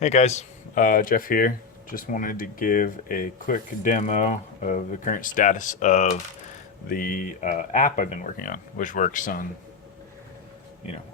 Hey guys, Jeff here. Just wanted to give a quick demo of the current status of the app I've been working on, which works on,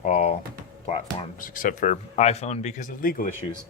all platforms except for iPhone because of legal issues.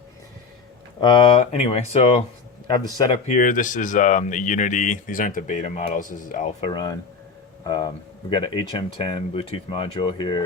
Anyway, so I have the setup here. This is the Unity. These aren't the beta models. This is alpha run. We've got an HM10 Bluetooth module here.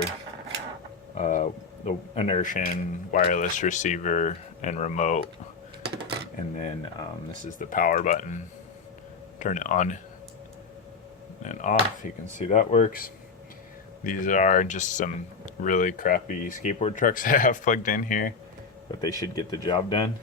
The inertian wireless receiver and remote, and then this is the power button. Turn it on and off. You can see that works. These are just some really crappy skateboard trucks I have plugged in here, but they should get the job done.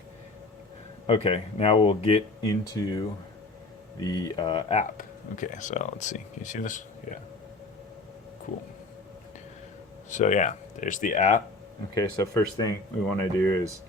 Okay, now we'll get into the app. Okay, so let's see. Can you see this? Yeah. Cool. So yeah, there's the app. Okay, so first thing we want to do is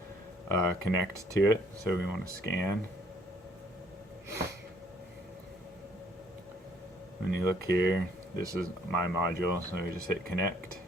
connect to it. So we want to scan. When you look here, this is my module, so we just hit connect.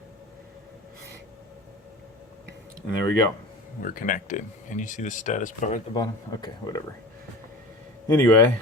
And there we go. We're connected. Can you see the status bar at the bottom? Okay, whatever. Anyway,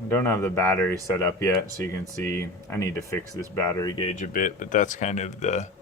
we don't have the battery set up yet, so you can see I need to fix this battery gauge a bit, but that's kind of the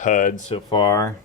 HUD so far.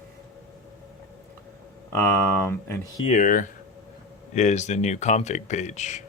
And here is the new config page.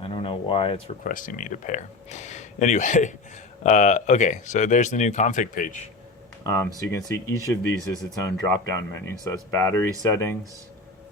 I don't know why it's requesting me to pair. Anyway, okay, so there's the new config page. So you can see each of these is its own drop-down menu. So that's battery settings,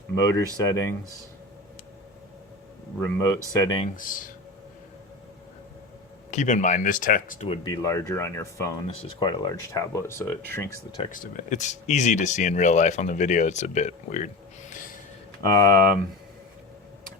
motor settings, remote settings. Keep in mind, this text would be larger on your phone. This is quite a large tablet, so it shrinks the text a bit. It's easy to see in real life. On the video, it's a bit weird.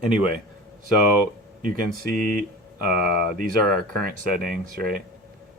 Anyway, so you can see these are our current settings, right?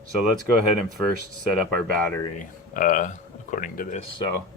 So let's go ahead and first set up our battery according to this. So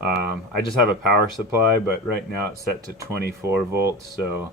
I just have a power supply, but right now it's set to 24 volts. So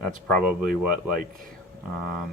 that's probably what, like a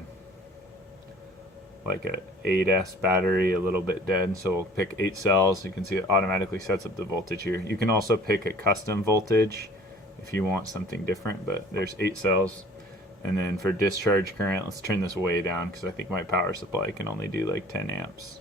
8S battery, a little bit dead. So we'll pick 8 cells. You can see it automatically sets up the voltage here. You can also pick a custom voltage if you want something different, but there's 8 cells. And then for discharge current, let's turn this way down because I think my power supply can only do like 10 amps.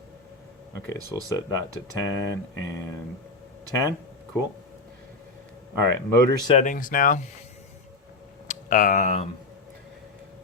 Okay, so we'll set that to 10 and 10. Cool. All right, motor settings now.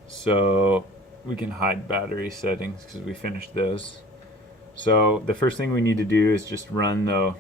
So we can hide battery settings because we finished those. So the first thing we need to do is just run the,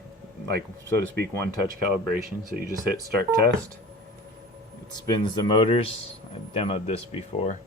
like, so to speak, one-touch calibration. So you just hit start test. It spins the motors. I've demoed this before.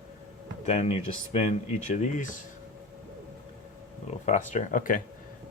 Then you just spin each of these a little faster. Okay,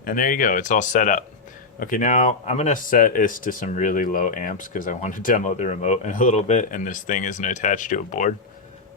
and there you go. It's all set up. Okay, now I'm gonna set this to some really low amps because I want to demo the remote in a little bit, and this thing isn't attached to a board,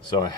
so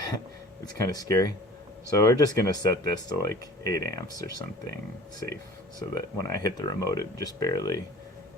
it's kind of scary. So we're just gonna set this to like 8 amps or something safe, so that when I hit the remote, it just barely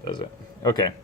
does it. Okay.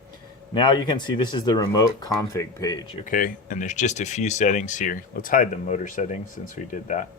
Now you can see this is the remote config page, okay? And there's just a few settings here. Let's hide the motor settings since we did that.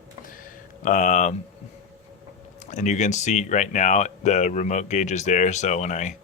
And you can see right now the remote gauge is there, so when I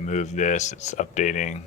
move this, it's updating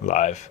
live.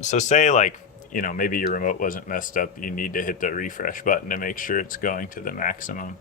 So say, like, maybe your remote wasn't messed up, you need to hit the refresh button to make sure it's going to the maximum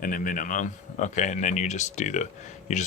and the minimum. Okay, and then you just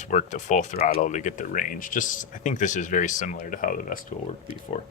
work the full throttle to get the range. I think this is very similar to how the Vestel worked before.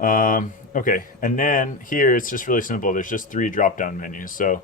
Okay, and then here it's just really simple. There's just 3 drop-down menus. So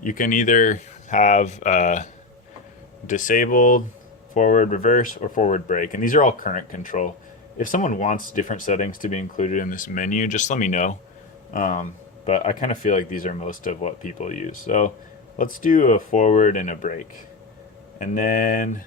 you can either have disabled, forward, reverse, or forward brake, and these are all current control. If someone wants different settings to be included in this menu, just let me know. But I kind of feel like these are most of what people use. So let's do a forward and a brake. And then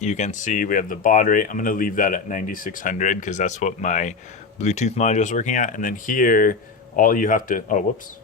you can see we have the baud rate. I'm going to leave that at 9600 because that's what my Bluetooth module is working at. And then here, all you have to, oh, whoops.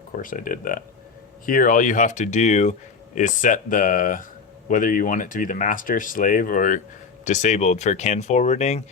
Of course I did that. Here, all you have to do is set whether you want it to be the master, slave, or disabled for CAN forwarding.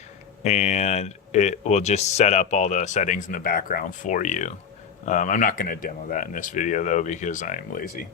And it will just set up all the settings in the background for you. I'm not going to demo that in this video though because I'm lazy.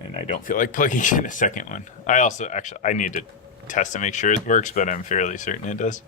and I don't feel like plugging in a second one. I need to test to make sure it works, but I'm fairly certain it does.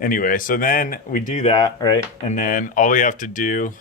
Anyway, so then we do that, right? And then all we have to do,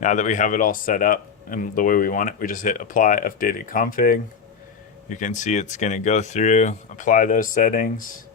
now that we have it all set up and the way we want it, we just hit apply updated config. You can see it's gonna go through, apply those settings,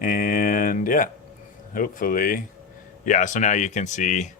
and yeah, hopefully, yeah, so now you can see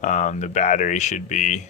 the battery should be,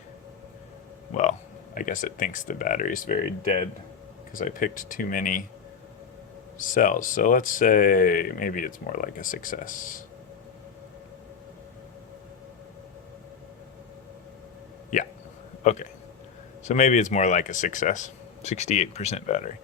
well, I guess it thinks the battery is very dead because I picked too many cells. So let's say maybe it's more like a success. Yeah, okay. So maybe it's more like a success, 68% battery.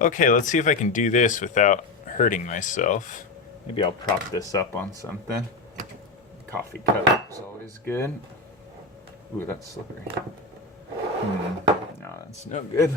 Okay, let's see if I can do this without hurting myself. Maybe I'll prop this up on something. Coffee cup is always good. Ooh, that's slippery. No, that's no good.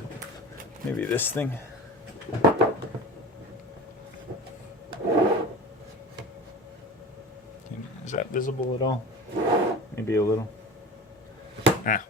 Maybe this thing. Is that visible at all? Maybe a little.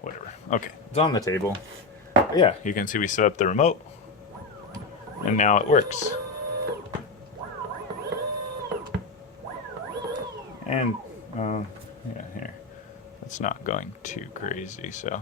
Whatever. Okay, it's on the table. But yeah, you can see we set up the remote, and now it works. And yeah, here. It's not going too crazy, so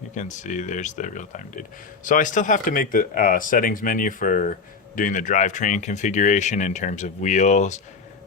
you can see there's the real-time data. So I still have to make the settings menu for doing the drivetrain configuration in terms of wheels,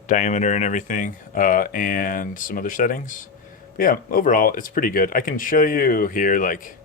diameter and everything, and some other settings. But yeah, overall, it's pretty good. I can show you here, like,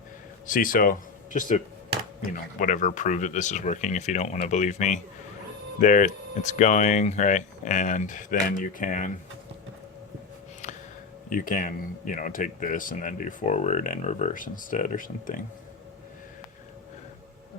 see, so just to, you know, whatever, prove that this is working if you don't want to believe me. There, it's going, right? And then you can, you know, take this and then do forward and reverse instead or something.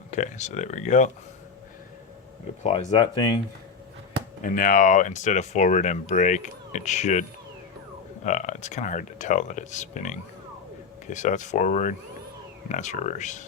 Okay, so there we go. It applies that thing. And now instead of forward and brake, it should, it's kind of hard to tell that it's spinning. Okay, so that's forward and that's reverse.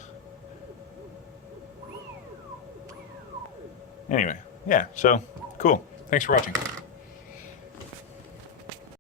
Anyway, yeah, so cool. Thanks for watching.